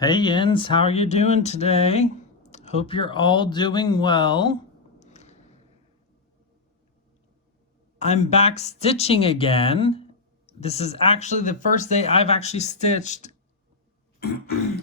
Hey Yins, how are you doing today? Hope you're all doing well. I'm back stitching again. This is actually the first day I've actually stitched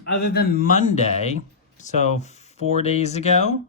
other than Monday, so 4 days ago,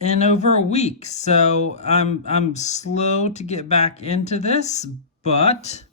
in over a week. So I'm slow to get back into this, but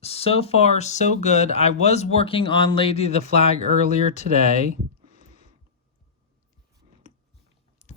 so far so good. I was working on Lady the Flag earlier today.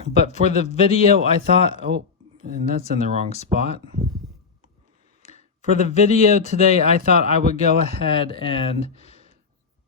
But for the video, I thought, oh, and that's in the wrong spot. For the video today, I thought I would go ahead and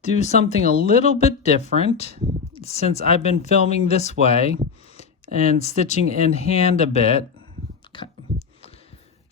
do something a little bit different since I've been filming this way and stitching in hand a bit.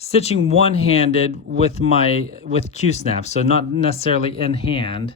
Stitching one-handed with Q-snap, so not necessarily in hand.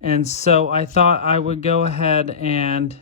And so I thought I would go ahead and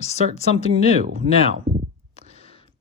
start something new. Now,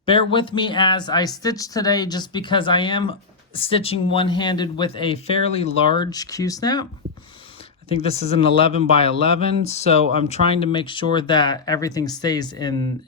bear with me as I stitch today just because I am stitching one-handed with a fairly large Q-snap. I think this is an 11 by 11, so I'm trying to make sure that everything stays in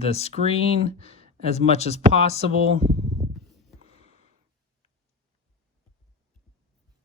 the screen as much as possible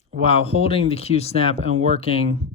while holding the Q-snap and working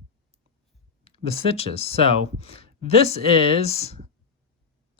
the stitches. So this is,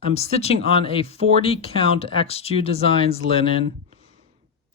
I'm stitching on a 40 count XG Designs linen.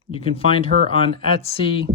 You can find her on Etsy.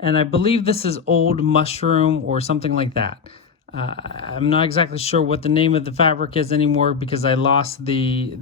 And I believe this is Old Mushroom or something like that. I'm not exactly sure what the name of the fabric is anymore because I lost the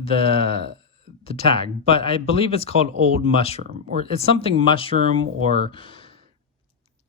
tag. But I believe it's called Old Mushroom. Or it's something mushroom or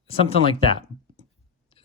something like that.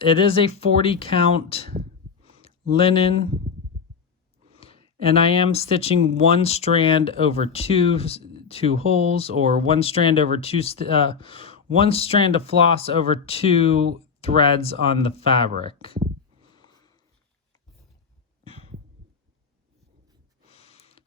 It is a 40 count linen. And I am stitching one strand over two holes, or one strand over one strand of floss over two threads on the fabric.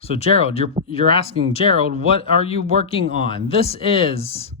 So Gerald, you're asking, Gerald, what are you working on? This is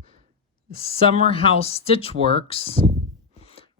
Summer House Stitchworks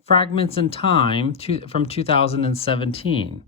Fragments in Time from 2017.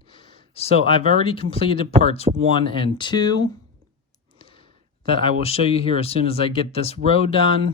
So I've already completed parts 1 and 2 that I will show you here as soon as I get this row done.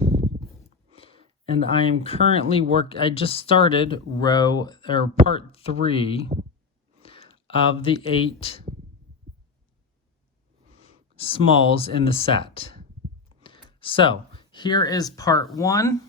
And I am currently I just started part 3 of the 8 smalls in the set. So here is part 1.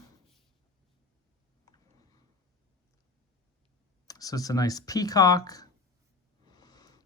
So it's a nice peacock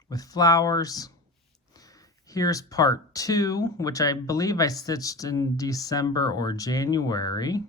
with flowers. Here's part 2, which I believe I stitched in December or January.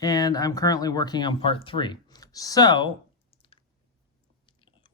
And I'm currently working on part 3. So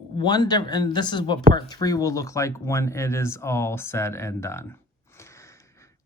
and this is what part 3 will look like when it is all said and done.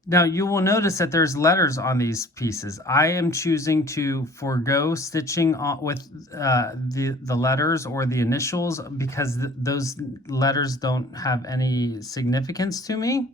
Now you will notice that there's letters on these pieces. I am choosing to forego stitching with the letters or the initials because those letters don't have any significance to me.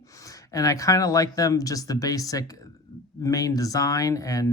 And I kind of like them just the basic main design and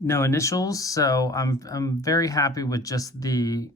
no initials. So I'm very happy with just the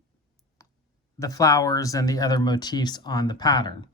flowers and the other motifs on the pattern.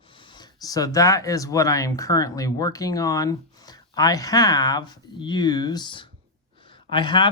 So that is what I am currently working on. I have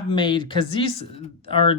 made, because these are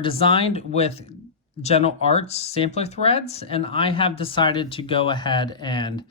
designed with Gentle Arts sampler threads, and I have decided to go ahead and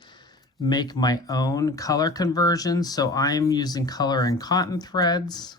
make my own color conversions. So I am using color and cotton threads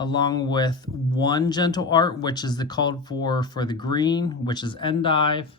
along with one Gentle Art, which is the called for the green, which is endive.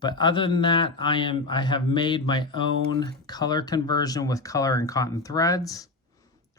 But other than that, I have made my own color conversion with color and cotton threads,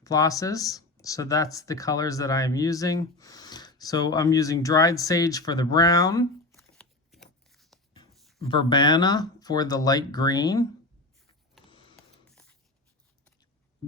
flosses. So that's the colors that I am using. So I'm using dried sage for the brown, verbena for the light green,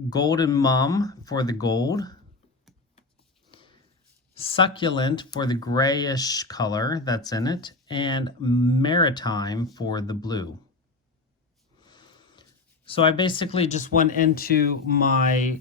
golden mum for the gold, Succulent for the grayish color that's in it, and Maritime for the blue. So I basically just went into my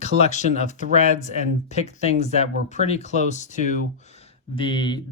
collection of threads and picked things that were pretty close to the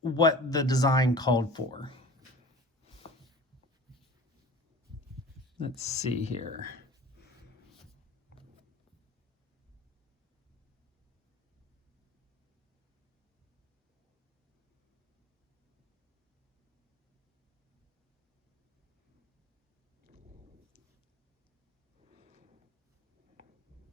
what the design called for. Let's see here.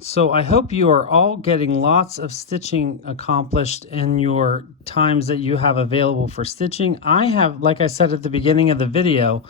So I hope you are all getting lots of stitching accomplished in your times that you have available for stitching. I have, like I said at the beginning of the video,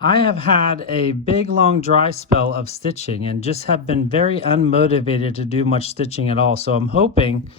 I have had a big long dry spell of stitching and just have been very unmotivated to do much stitching at all. So I'm hoping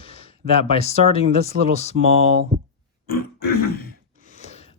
that by starting this little small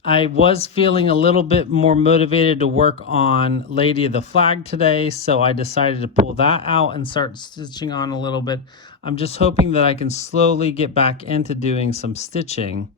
I was feeling a little bit more motivated to work on Lady of the Flag today, so I decided to pull that out and start stitching on a little bit. I'm just hoping that I can slowly get back into doing some stitching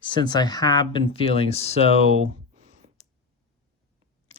since I have been feeling so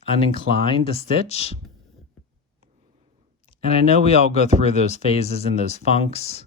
uninclined to stitch. And I know we all go through those phases and those funks.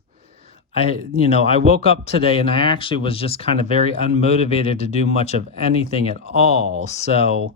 I woke up today and I actually was just kind of very unmotivated to do much of anything at all. So,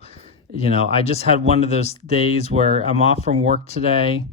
I just had one of those days where I'm off from work today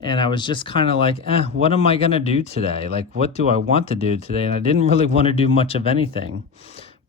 and I was just kind of like, what am I going to do today? Like, what do I want to do today? And I didn't really want to do much of anything.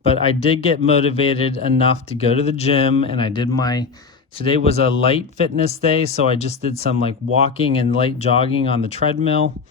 But I did get motivated enough to go to the gym, and today was a light fitness day. So I just did some like walking and light jogging on the treadmill.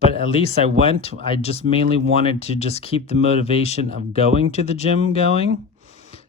But at least I went. I just mainly wanted to just keep the motivation of going to the gym going.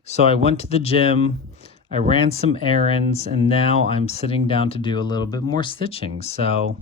So I went to the gym, I ran some errands, and now I'm sitting down to do a little bit more stitching. So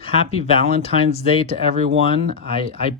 happy Valentine's Day to everyone. I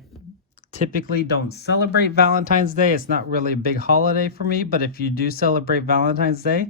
typically don't celebrate Valentine's Day. It's not really a big holiday for me, but if you do celebrate Valentine's Day,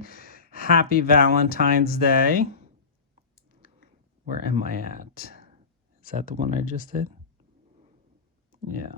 happy Valentine's Day. Where am I at? Is that the one I just did? Yeah.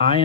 I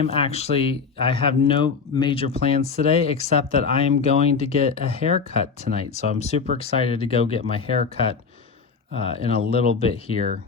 have no major plans today except that I am going to get a haircut tonight. So I'm super excited to go get my haircut in a little bit here.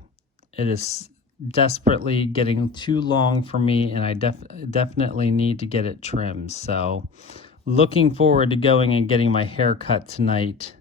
It is desperately getting too long for me, and I definitely need to get it trimmed. So looking forward to going and getting my haircut tonight.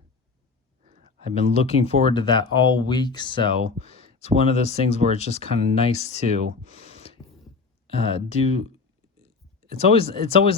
I've been looking forward to that all week, so it's one of those things where it's just kind of nice to do. It's always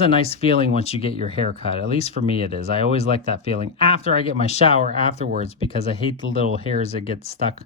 a nice feeling once you get your hair cut. At least for me it is. I always like that feeling after I get my shower afterwards because I hate the little hairs that get stuck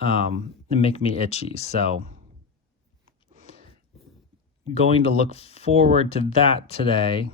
and make me itchy. So going to look forward to that today.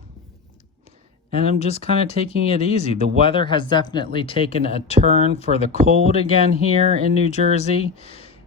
And I'm just kind of taking it easy. The weather has definitely taken a turn for the cold again here in New Jersey.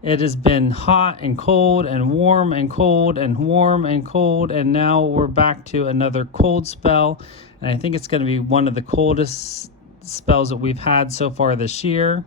It has been hot and cold and warm and cold and warm and cold, and now we're back to another cold spell. And I think it's going to be one of the coldest spells that we've had so far this year.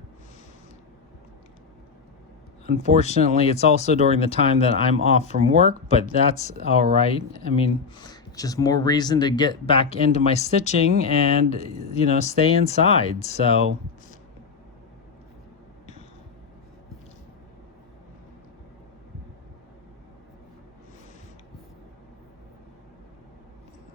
Unfortunately, it's also during the time that I'm off from work, but that's all right. I mean, just more reason to get back into my stitching and, stay inside. So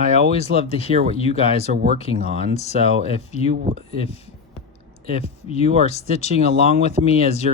I always love to hear what you guys are working on. So if you are stitching along with me as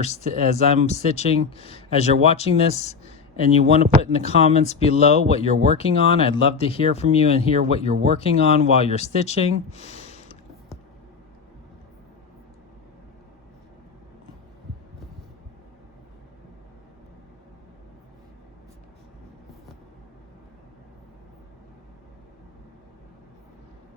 I'm stitching, as you're watching this, and you want to put in the comments below what you're working on, I'd love to hear from you and hear what you're working on while you're stitching.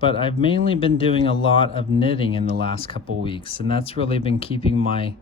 But I've mainly been doing a lot of knitting in the last couple weeks, and that's really been keeping my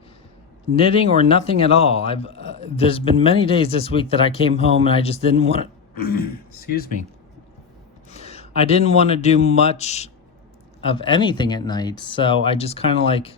knitting or nothing at all. There's been many days this week that I came home and I just didn't want to excuse me. I didn't want to do much of anything at night, so I just kind of like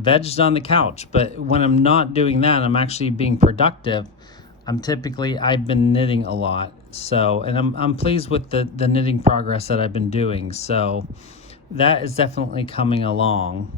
vegged on the couch. But when I'm not doing that, I'm actually being productive. I've been knitting a lot. So, and I'm pleased with the knitting progress that I've been doing. So that is definitely coming along.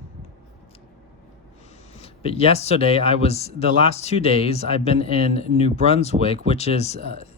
But yesterday, the last 2 days, I've been in New Brunswick, which is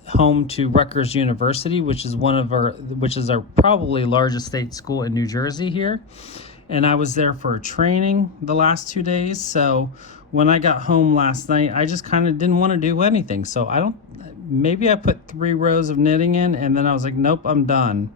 home to Rutgers University, which is our probably largest state school in New Jersey here. And I was there for training the last 2 days. So when I got home last night, I just kind of didn't want to do anything. So maybe I put 3 rows of knitting in, and then I was like, nope, I'm done.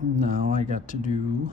Now I got to do...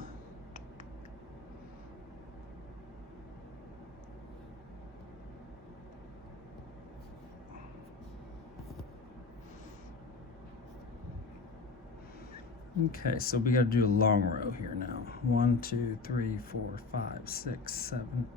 Okay, so we got to do a long row here now. 1, 2, 3, 4, 5, 6, 7,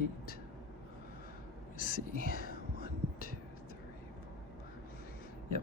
8. Let's see. 1, 2, 3, 4. Yep.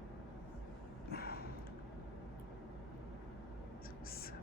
6, 7.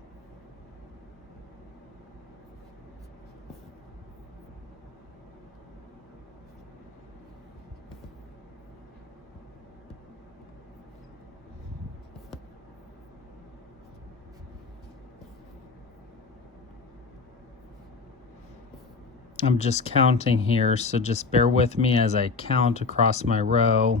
I'm just counting here, so just bear with me as I count across my row.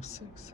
5, 6.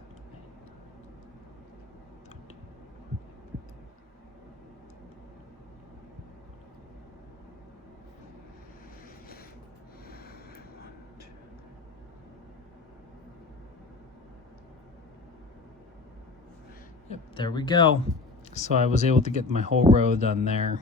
Yep, there we go. So I was able to get my whole row done there.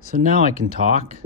So now I can talk.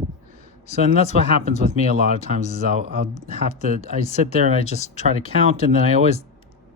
So, and that's what happens with me a lot of times is I'll have to, I sit there and I just try to count, and then I always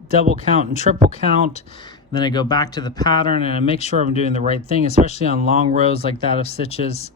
double count and triple count. And then I go back to the pattern and I make sure I'm doing the right thing, especially on long rows like that of stitches.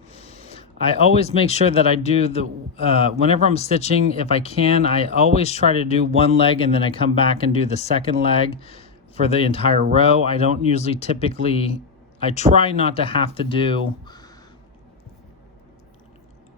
I always make sure that I do the, whenever I'm stitching, if I can, I always try to do one leg and then I come back and do the second leg for the entire row. I don't usually typically, I try not to have to do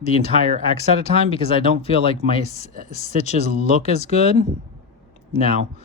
the entire X at a time because I don't feel like my stitches look as good. Now,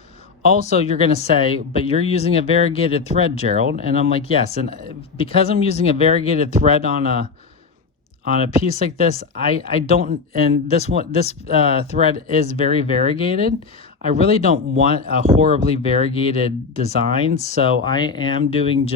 also you're going to say, but you're using a variegated thread, Gerald. And I'm like, yes. And because I'm using a variegated thread on a piece like this, I don't, and this thread is very variegated. I really don't want a horribly variegated design. So I am doing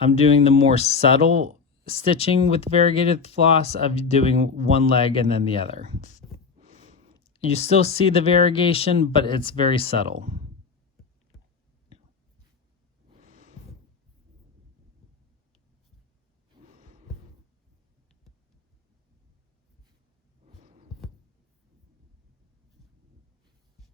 I'm doing the more subtle stitching with variegated floss of doing one leg and then the other. You still see the variegation, but it's very subtle.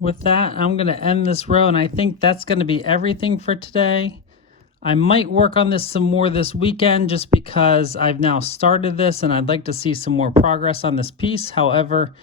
With that, I'm going to end this row, and I think that's going to be everything for today. I might work on this some more this weekend just because I've now started this and I'd like to see some more progress on this piece. However,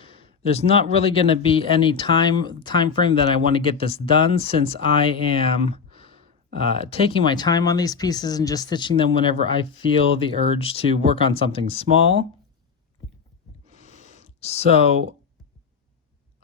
there's not really going to be any time frame that I want to get this done since I am taking my time on these pieces and just stitching them whenever I feel the urge to work on something small. So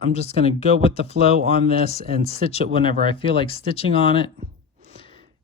I'm just going to go with the flow on this and stitch it whenever I feel like stitching on it.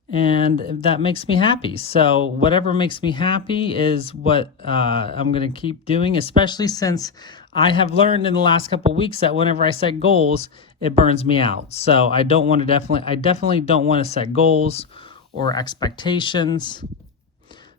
And that makes me happy. So whatever makes me happy is what I'm going to keep doing, especially since I have learned in the last couple of weeks that whenever I set goals, it burns me out. So I definitely don't want to set goals or expectations.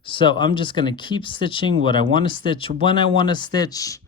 So I'm just going to keep stitching what I want to stitch when I want to stitch,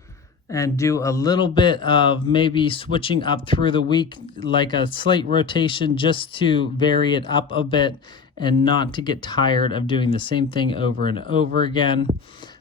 and do a little bit of maybe switching up through the week, like a slate rotation, just to vary it up a bit and not to get tired of doing the same thing over and over again.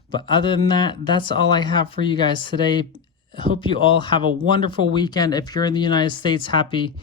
But other than that, that's all I have for you guys today. I hope you all have a wonderful weekend. If you're in the United States, happy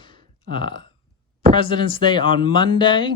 President's Day on Monday.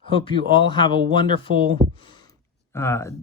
Hope you all have a wonderful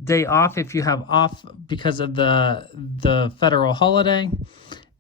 day off if you have off because of the federal holiday.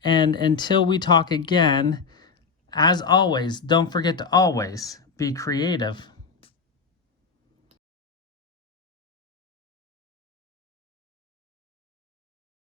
And until we talk again, as always, don't forget to always be creative.